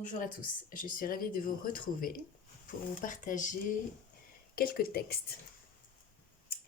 Bonjour à tous, je suis ravie de vous retrouver pour vous partager quelques textes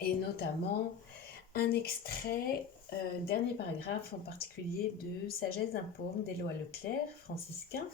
et notamment un extrait, dernier paragraphe en particulier de Sagesse d'un paume d'Éloi Leclerc, franciscain,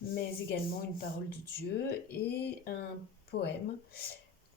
mais également une parole de Dieu et un poème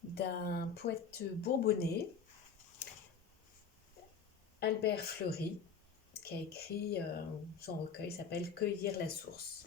d'un poète bourbonnais, Albert Fleury, qui a écrit son recueil s'appelle Cueillir la source.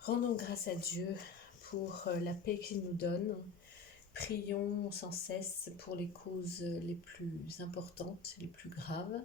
Rendons grâce à Dieu pour la paix qu'il nous donne. Prions sans cesse pour les causes les plus importantes, les plus graves,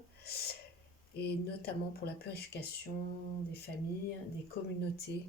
et notamment pour la purification des familles, des communautés,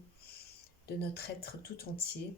de notre être tout entier,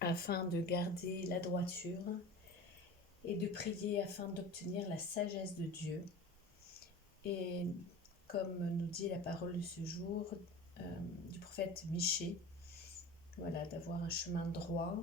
afin de garder la droiture et de prier afin d'obtenir la sagesse de Dieu. Et comme nous dit la parole de ce jour du prophète Michée, voilà, d'avoir un chemin droit,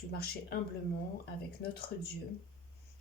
de marcher humblement avec notre Dieu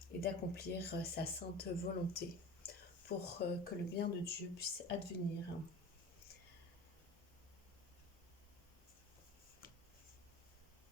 et d'accomplir sa sainte volonté pour que le bien de Dieu puisse advenir.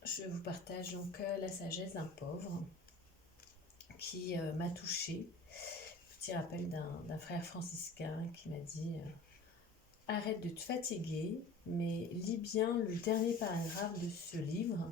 Je vous partage donc la sagesse d'un pauvre qui m'a touchée. Petit rappel d'un frère franciscain qui m'a dit arrête de te fatiguer, mais lis bien le dernier paragraphe de ce livre,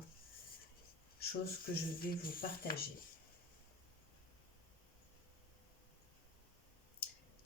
chose que je vais vous partager.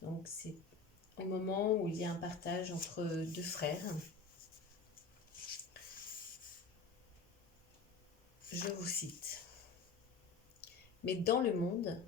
Donc c'est au moment où il y a un partage entre deux frères. Je vous cite. Mais dans le monde,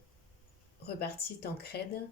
repartit Tancrède,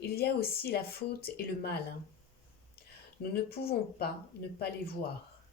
il y a aussi la faute et le mal. Nous ne pouvons pas ne pas les voir.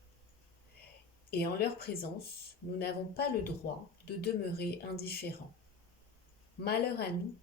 Et en leur présence, nous n'avons pas le droit de demeurer indifférents. Malheur à nous,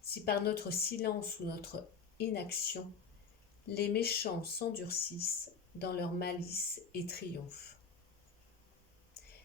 si par notre silence ou notre inaction, les méchants s'endurcissent dans leur malice et triomphent.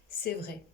C'est vrai,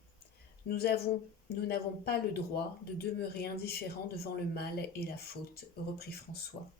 nous n'avons pas le droit de demeurer indifférents devant le mal et la faute, reprit François.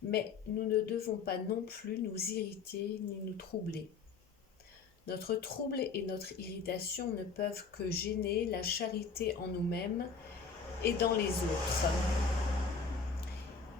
Mais nous ne devons pas non plus nous irriter ni nous troubler. Notre trouble et notre irritation ne peuvent que gêner la charité en nous-mêmes et dans les autres.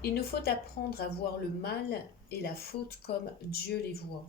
Il nous faut apprendre à voir le mal et la faute comme Dieu les voit.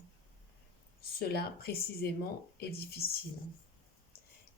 Cela, précisément, est difficile.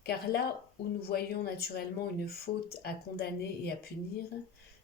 Car là où nous voyons naturellement une faute à condamner et à punir,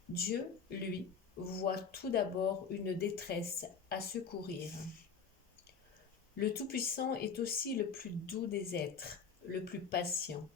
Dieu, lui, voit tout d'abord une détresse à secourir. Le Tout-Puissant est aussi le plus doux des êtres, le plus patient.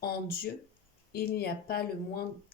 En Dieu, il n'y a pas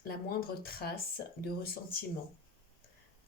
la moindre trace de ressentiment.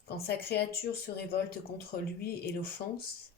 Quand sa créature se révolte contre lui et l'offense,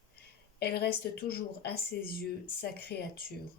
elle reste toujours à ses yeux sa créature.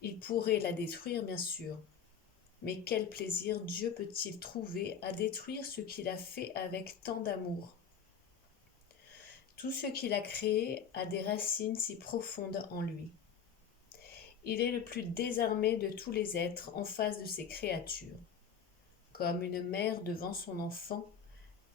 Il pourrait la détruire, bien sûr, mais quel plaisir Dieu peut-il trouver à détruire ce qu'il a fait avec tant d'amour ? Tout ce qu'il a créé a des racines si profondes en lui. Il est le plus désarmé de tous les êtres en face de ses créatures. Comme une mère devant son enfant,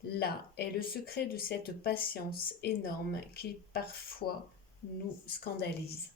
là est le secret de cette patience énorme qui parfois nous scandalise.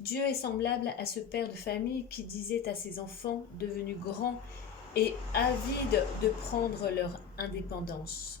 Dieu est semblable à ce père de famille qui disait à ses enfants devenus grands et avides de prendre leur indépendance.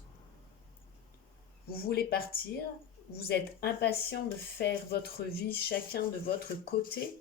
Vous voulez partir ? Vous êtes impatient de faire votre vie chacun de votre côté ?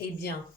Eh bien,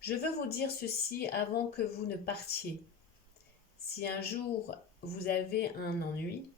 je veux vous dire ceci avant que vous ne partiez. Si un jour vous avez un ennui,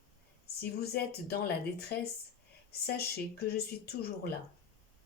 si vous êtes dans la détresse, sachez que je suis toujours là.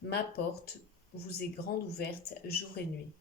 Ma porte vous est grande ouverte jour et nuit.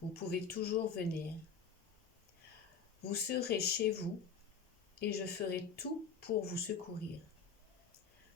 Vous pouvez toujours venir. Vous serez chez vous et je ferai tout pour vous secourir.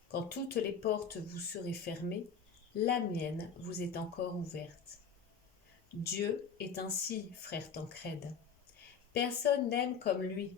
Quand toutes les portes vous seraient fermées, la mienne vous est encore ouverte. Dieu est ainsi, frère Tancrède. Personne n'aime comme lui,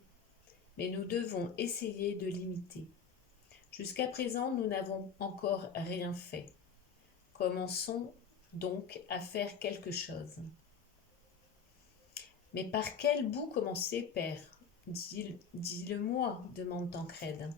mais nous devons essayer de l'imiter. Jusqu'à présent, nous n'avons encore rien fait. Commençons donc à faire quelque chose. Mais par quel bout commencer, Père ? Dis-le-moi, demande Tancrède.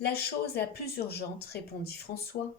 La chose la plus urgente, répondit François,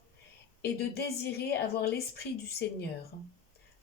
est de désirer avoir l'esprit du Seigneur.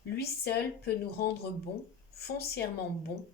Lui seul peut nous rendre bons, foncièrement bons,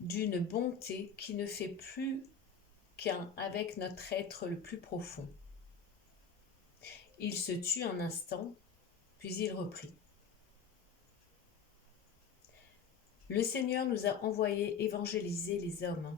d'une bonté qui ne fait plus qu'un avec notre être le plus profond. Il se tut un instant, puis il reprit. Le Seigneur nous a envoyés évangéliser les hommes.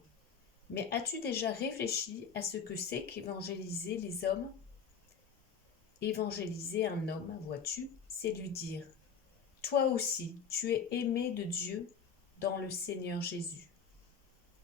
Mais as-tu déjà réfléchi à ce que c'est qu'évangéliser les hommes ? Évangéliser un homme, vois-tu, c'est lui dire « Toi aussi, tu es aimé de Dieu dans le Seigneur Jésus. »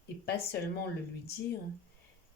Et pas seulement le lui dire,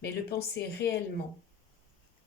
mais le penser réellement.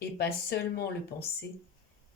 Et pas seulement le penser,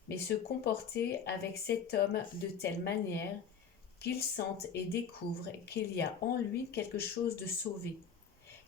mais se comporter avec cet homme de telle manière qu'il sente et découvre qu'il y a en lui quelque chose de sauvé,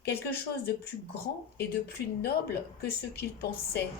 quelque chose de plus grand et de plus noble que ce qu'il pensait,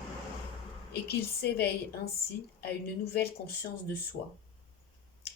et qu'il s'éveille ainsi à une nouvelle conscience de soi.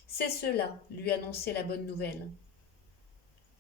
C'est cela, lui annoncer la bonne nouvelle.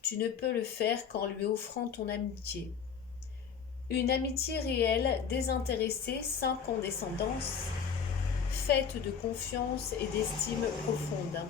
Tu ne peux le faire qu'en lui offrant ton amitié. Une amitié réelle, désintéressée, sans condescendance, faite de confiance et d'estime profonde.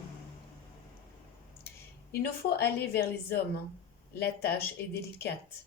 Il nous faut aller vers les hommes. La tâche est délicate.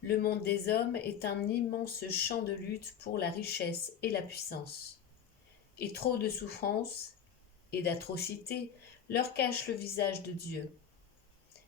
Le monde des hommes est un immense champ de lutte pour la richesse et la puissance. Et trop de souffrances et d'atrocités leur cachent le visage de Dieu.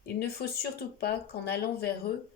Il ne faut surtout pas qu'en allant vers eux,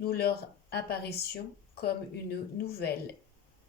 nous leur apparaissions comme une nouvelle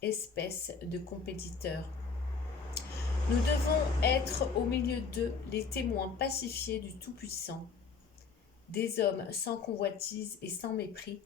espèce de compétiteurs. Nous devons être au milieu d'eux les témoins pacifiés du Tout-Puissant, des hommes sans convoitise et sans mépris,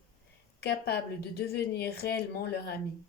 capables de devenir réellement leurs amis.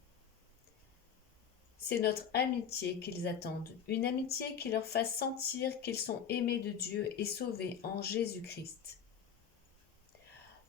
C'est notre amitié qu'ils attendent, une amitié qui leur fasse sentir qu'ils sont aimés de Dieu et sauvés en Jésus-Christ.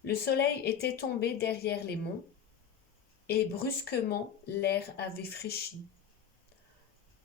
Le soleil était tombé derrière les monts, et brusquement l'air avait fraîchi.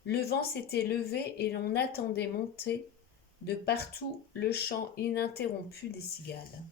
Le vent s'était levé et l'on attendait monter de partout le chant ininterrompu des cigales.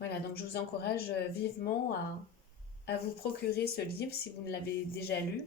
Voilà, donc je vous encourage vivement à vous procurer ce livre si vous ne l'avez déjà lu.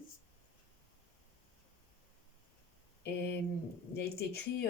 Et il a été écrit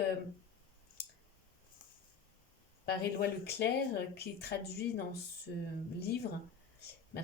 par Éloi Leclerc qui traduit dans ce livre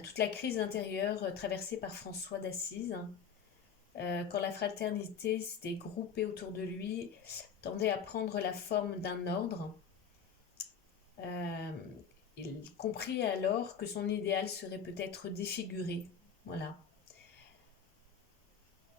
toute la crise intérieure traversée par François d'Assise. Quand la fraternité s'était groupée autour de lui, tendait à prendre la forme d'un ordre. Il comprit alors que son idéal serait peut-être défiguré. Voilà.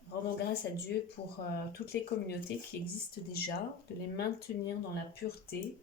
Rendons grâce à Dieu pour toutes les communautés qui existent déjà, de les maintenir dans la pureté,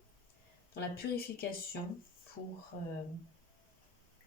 dans la purification, pour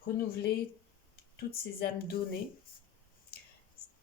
renouveler toutes ces âmes données.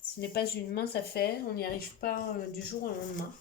Ce n'est pas une mince affaire, on n'y arrive pas du jour au lendemain.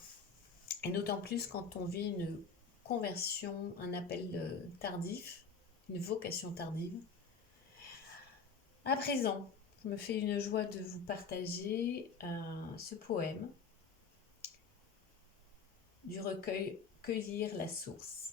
Et d'autant plus quand on vit une conversion, un appel tardif, une vocation tardive. À présent, je me fais une joie de vous partager ce poème du recueil Cueillir la source.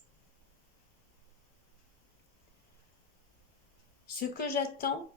Ce que j'attends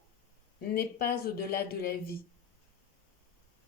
n'est pas au-delà de la vie,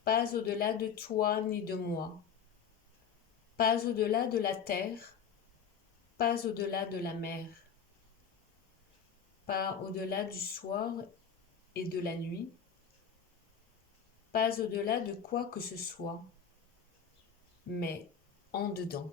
pas au-delà de toi ni de moi, pas au-delà de la terre, pas au-delà de la mer, pas au-delà du soir et de la nuit, pas au-delà de quoi que ce soit, mais en dedans.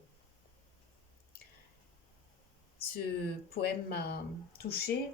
Ce poème m'a touchée,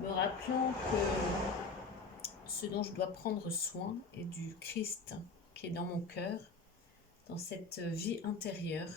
me rappelant que ce dont je dois prendre soin est du Christ qui est dans mon cœur, dans cette vie intérieure,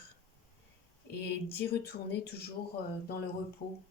et d'y retourner toujours dans le repos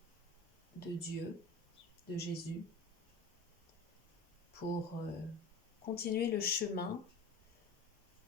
de Dieu, de Jésus, pour continuer le chemin,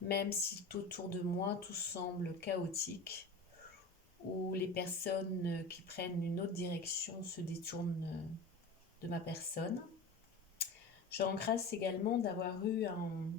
même si autour de moi tout semble chaotique, où les personnes qui prennent une autre direction se détournent de ma personne. Je rends grâce également d'avoir eu un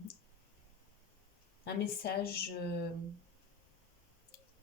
message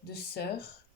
de sœur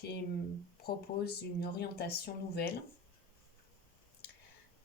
qui me propose une orientation nouvelle.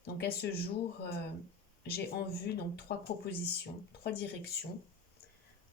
Donc à ce jour, j'ai en vue donc 3 propositions, 3 directions.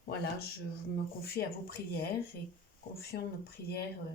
Voilà, je me confie à vos prières et confions nos prières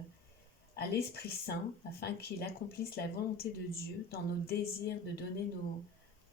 à l'Esprit Saint afin qu'il accomplisse la volonté de Dieu dans nos désirs de donner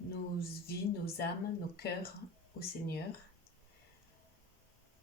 nos vies, nos âmes, nos cœurs au Seigneur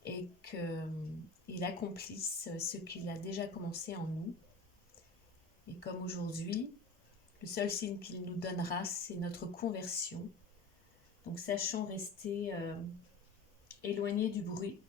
et qu'il accomplisse ce qu'il a déjà commencé en nous. Et comme aujourd'hui, le seul signe qu'il nous donnera, c'est notre conversion. Donc sachons rester éloignés du bruit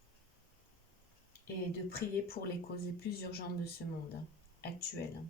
et de prier pour les causes les plus urgentes de ce monde actuel.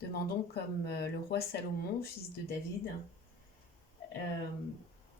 Demandons comme le roi Salomon, fils de David,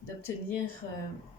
d'obtenir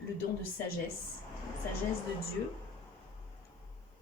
le don de sagesse de Dieu,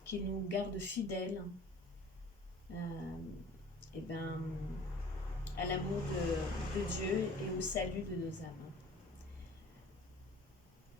qui nous garde fidèles à l'amour de Dieu et au salut de nos âmes.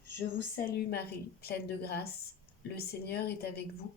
Je vous salue Marie, pleine de grâce, le Seigneur est avec vous.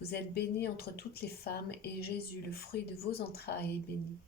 Vous êtes bénie entre toutes les femmes, et Jésus, le fruit de vos entrailles, est béni.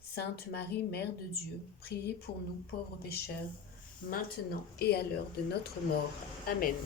Sainte Marie, Mère de Dieu, priez pour nous pauvres pécheurs, maintenant et à l'heure de notre mort. Amen.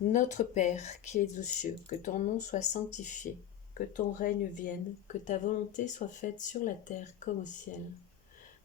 Notre Père, qui es aux cieux, que ton nom soit sanctifié, que ton règne vienne, que ta volonté soit faite sur la terre comme au ciel.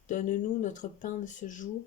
Donne-nous notre pain de ce jour,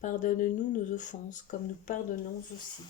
pardonne-nous nos offenses, comme nous pardonnons aussi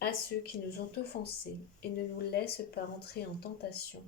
à ceux qui nous ont offensés, et ne nous laisse pas entrer en tentation,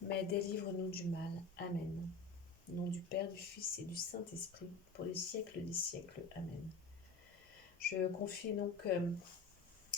mais délivre-nous du mal. Amen. Au nom du Père, du Fils et du Saint-Esprit, pour les siècles des siècles. Amen. Je confie donc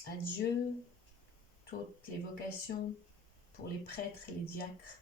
à Dieu toutes les vocations pour les prêtres, les diacres,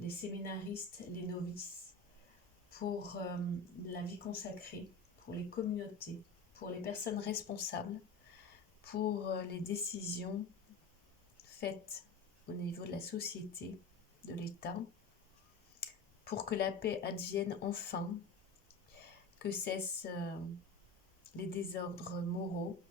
les séminaristes, les novices, pour la vie consacrée, pour les communautés, pour les personnes responsables, pour les décisions faites au niveau de la société, de l'État, pour que la paix advienne enfin, que cessent les désordres moraux,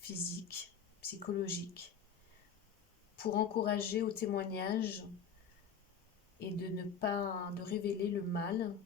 physiques, psychologiques, pour encourager au témoignage et de révéler le mal,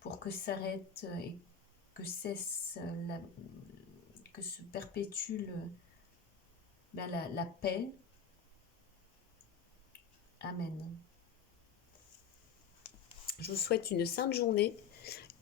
pour que s'arrête et que cesse que se perpétue la paix. Amen. Je vous souhaite une sainte journée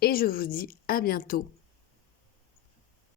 et je vous dis à bientôt.